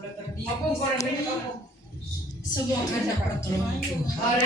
boleh berdiri. Semua karena pertolongan Tuhan.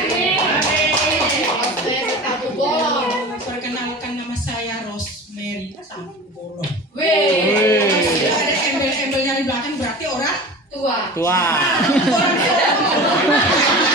Perkenalkan, nama saya Rosemary Tampu Bolong. Sudah ada embel-embelnya di belakang, berarti orang Tua. orang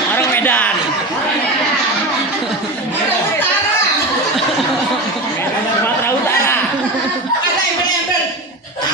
Orang Medan. orang utara. Medan Sumatera Utara. Ada embel-embel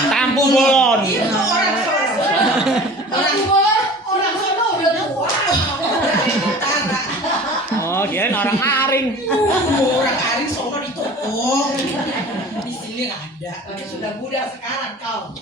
Tampu Bolon. itu orang Solo. Orang Solo udah tua. Utara. Oh, kirain orang Aring. Orang Aring Solo di toko. Di sini nggak ada. Tapi sudah muda sekarang kau.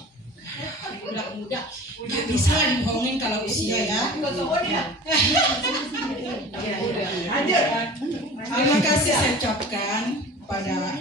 Udah muda. Nggak bisa lah dibohongin kalau usia ya. Lanjut. Terima kasih saya ucapkan kepada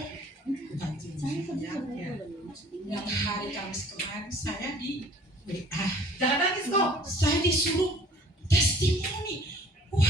yang hari Kamis kemarin saya di WA. Jangan nangis kok. Saya disuruh testimoni. Wow.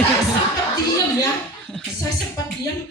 Saya sempat diam ya. Saya sempat diam.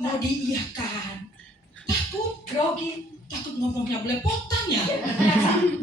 Mau diiyakan. Takut ngomongnya belepotan ya.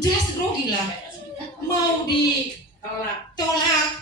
Jelas grogi lah. Mau ditolak.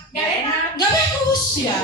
Gak enak. Gak bagus ya.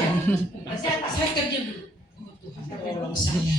Siapa? Saya kerja dulu. Oh Tuhan, tolong saya.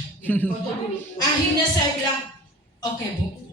Akhirnya saya bilang, oke Bu,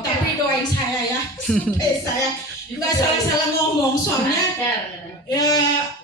tapi doain saya ya, supaya saya nggak salah-salah ngomong. Soalnya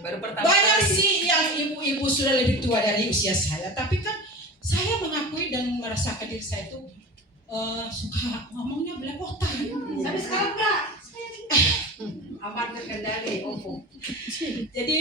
Baru pertama banyak kali. sih yang ibu-ibu sudah lebih tua dari usia saya, tapi kan saya mengakui dan merasakan diri saya itu suka ngomongnya belepotan. Sampai sekarang enggak. Aman terkendali. Jadi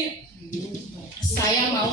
saya mau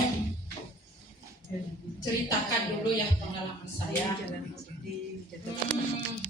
ceritakan dulu ya pengalaman saya.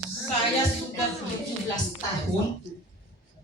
Saya sudah 17 tahun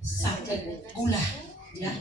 sakit gula ya.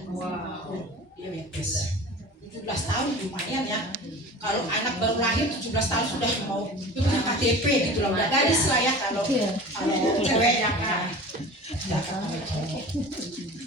Diabetes. 17 tahun lumayan ya. Kalau anak baru lahir 17 tahun sudah mau punya KTP gitu lah, udah gadis lah ya kalau cewek ya kan.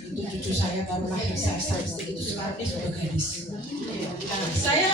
Itu cucu saya baru lahir saya segitu, sekarang dia sudah gadis. Nah, saya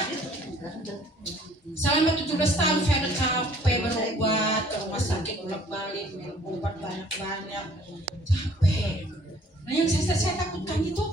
selama 17 tahun saya udah capek berobat ke rumah sakit bolak-balik, minum obat banyak-banyak, capek. Nah yang saya takutkan itu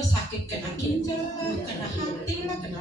sakit kena ginjal lah, kena hati lah, kena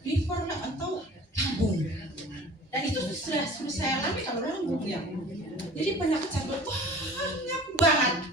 liver lah, atau lambung. Dan itu sudah saya alami kalau lambung ya. Jadi penyakit saya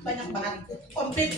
banyak banget, komplit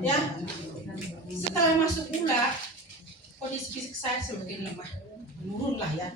ya. Setelah masuk gula, kondisi fisik saya semakin lemah, menurun lah ya.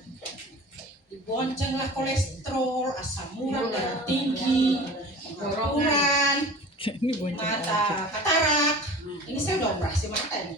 Dibonceng lah kolesterol, asam urat, darah tinggi, pengaturan, mata katarak. Ini saya udah operasi mata ini,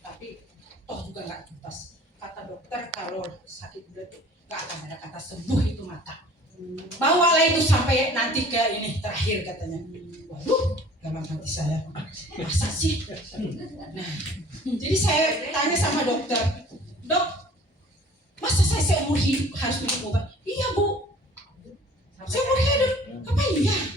tapi toh juga nggak tuntas. Kata dokter kalau sakit gula itu nggak akan ada kata sembuh itu mata. Bawalah itu sampai nanti ke ini terakhir katanya. Waduh, dalam hati saya, masa sih? Nah, jadi saya tanya sama dokter, Dok, masa saya seumur hidup harus minum obat? Iya Bu, seumur hidup, apa iya?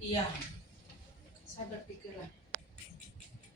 Iya. Saya berpikirlah,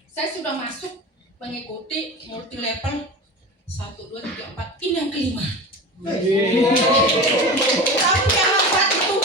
saya sudah masuk mengikuti multi level 1, 2, 3, 4, ini yang kelima. Tapi yang keempat itu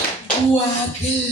wagel.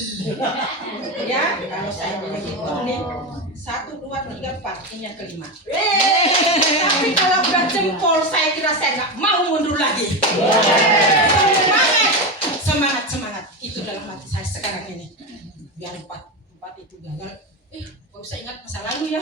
Ya, kalau saya bilang gitu nih 1, 2, 3, 4, ini yang kelima. Tapi kalau berat jempol saya kira saya nggak mau mundur lagi. Semangat. Itu dalam hati saya sekarang ini. Biar 4 itu gagal. Gak usah ingat masa lalu ya.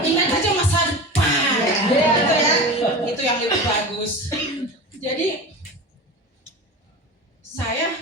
Ingat aja masa depan. Gitu ya. Itu yang lebih bagus. Jadi saya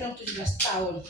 bilang 17 tahun.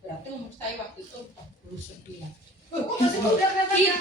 Berarti umur saya waktu itu 49. Masih muda katanya.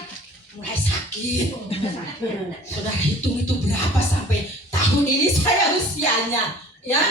Mulai sakit. Sudah hitung itu berapa sampai tahun ini saya usianya, ya?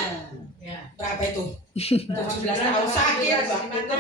Berapa itu? 17 tahun sakit waktu itu.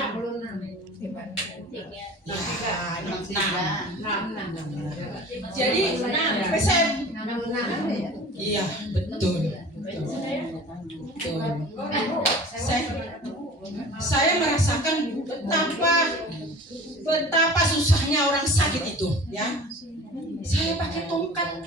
Jadi saya iya betul. Saya merasakan betapa susahnya orang sakit itu, ya. Saya pakai tongkat.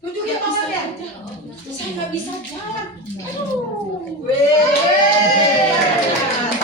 Tunjukin tangannya. Saya nggak bisa jalan.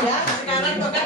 Ya, sekarang kok kan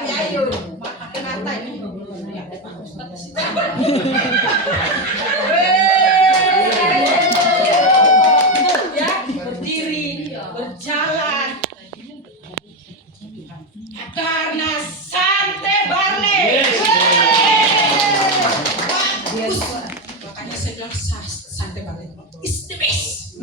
Ya, berdiri, berjalan. Karena Sante Barle. Bagus. Makanya saya bilang Sante Barle is the best.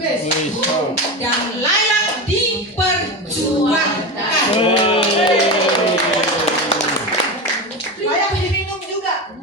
Dan layak diperjuangkan. Layak diminum juga.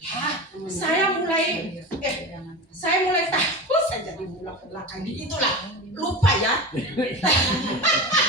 Ya, saya mulai tahu saja di belakang itulah lupa ya.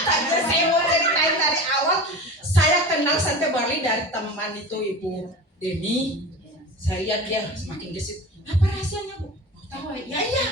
Tadi saya mau ceritain dari awal. Saya kenal Sante Barle dari teman itu Ibu Deni. Saya lihat dia semakin gesit. Apa rahasianya Bu? Mau tahu ya? Ya.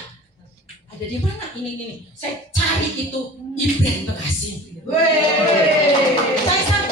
Ada di mana ini? Saya cari itu Ibrahim Bekasi.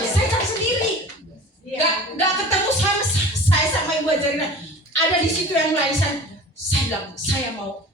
Saya cari sendiri. Gak ketemu saya sama Ibu Ajarina. Ada di situ yang lain. Saya bilang saya mau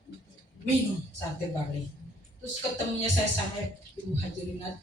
minum Sante Barle. Terus ketemunya saya sama Ibu Ajarina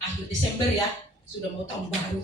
akhir Desember ya. Sudah mau tahun baru.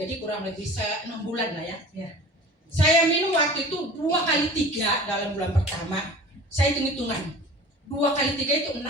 Jadi kurang lebih saya 6 bulan lah ya. Saya minum waktu itu 2 kali 3 dalam bulan pertama. Saya hitung-hitungan. 2 kali 3 itu 6.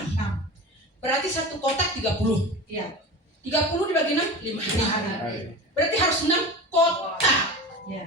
Berarti 1 kotak 30. Iya. 30 dibagi 6, 5 hari. Berarti harus 6 kotak.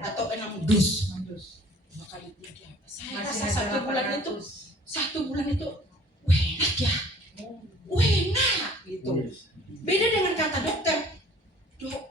Atau 6 dus. 2 kali 3. Saya rasa 1 bulan itu enak ya. Enak gitu. Beda dengan kata dokter. Dok,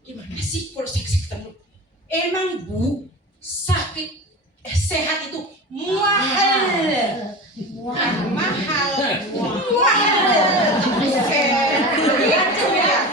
gimana sih kalau saya ketemu? Emang Bu, sakit sehat itu mahal. Mahal. Lihat tuh ya.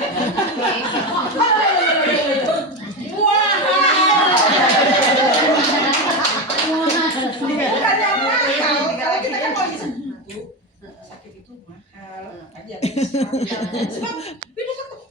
Bukan yang mahal. Kalau kita kan kalau bisa, Bu, sakit itu mahal. Tadi ada sebab beda satu.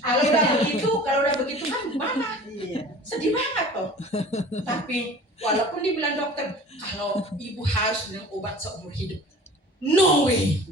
Kalau udah begitu kan gimana? Sedih banget toh. Tapi walaupun dibilang dokter, kalau ibu harus minum obat seumur hidup, no way.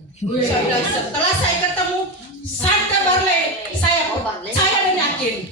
Saya bilang setelah saya ketemu Sante Barle, saya dan yakin.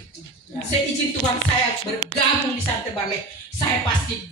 Saya izin Tuhan saya bergabung di Sante Barle, saya pasti